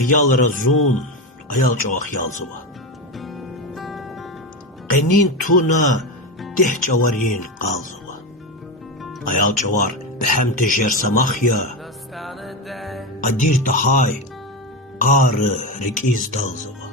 خیال رزون ایال جوا خیال زوا قنین تونا ده جوارین قال زوا ایال جوار بهم تجر سماخیا قدیر تهای قار رکیز دال زوا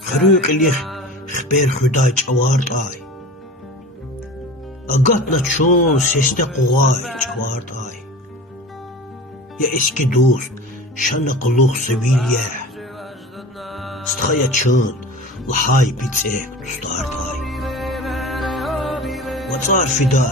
خروق لیخ خبر خدای جوار تای اگات نچون سسته قوای جوار تای یا eski dost şanı quluq sevilye stxaya çın lahay bitsek dostlar tay vatsar fida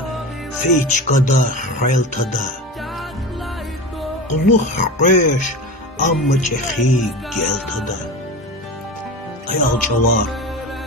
feyçkada hayaltada quluq qeş amma çexi geltada ayal çavar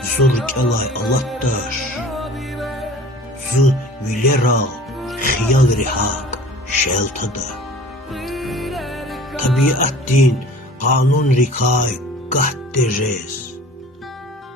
zur kelay allattaş zu vileral xiyal rihak şeltada tabiat din kanun rikay gahtejez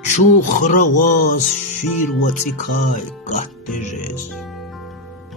çun xravaz fir vatsikay gahtejez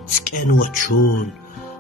sken ve çun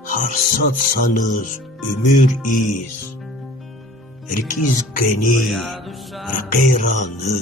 harsat sanız ömür iz rikiz geni raqeyranı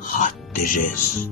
hattejez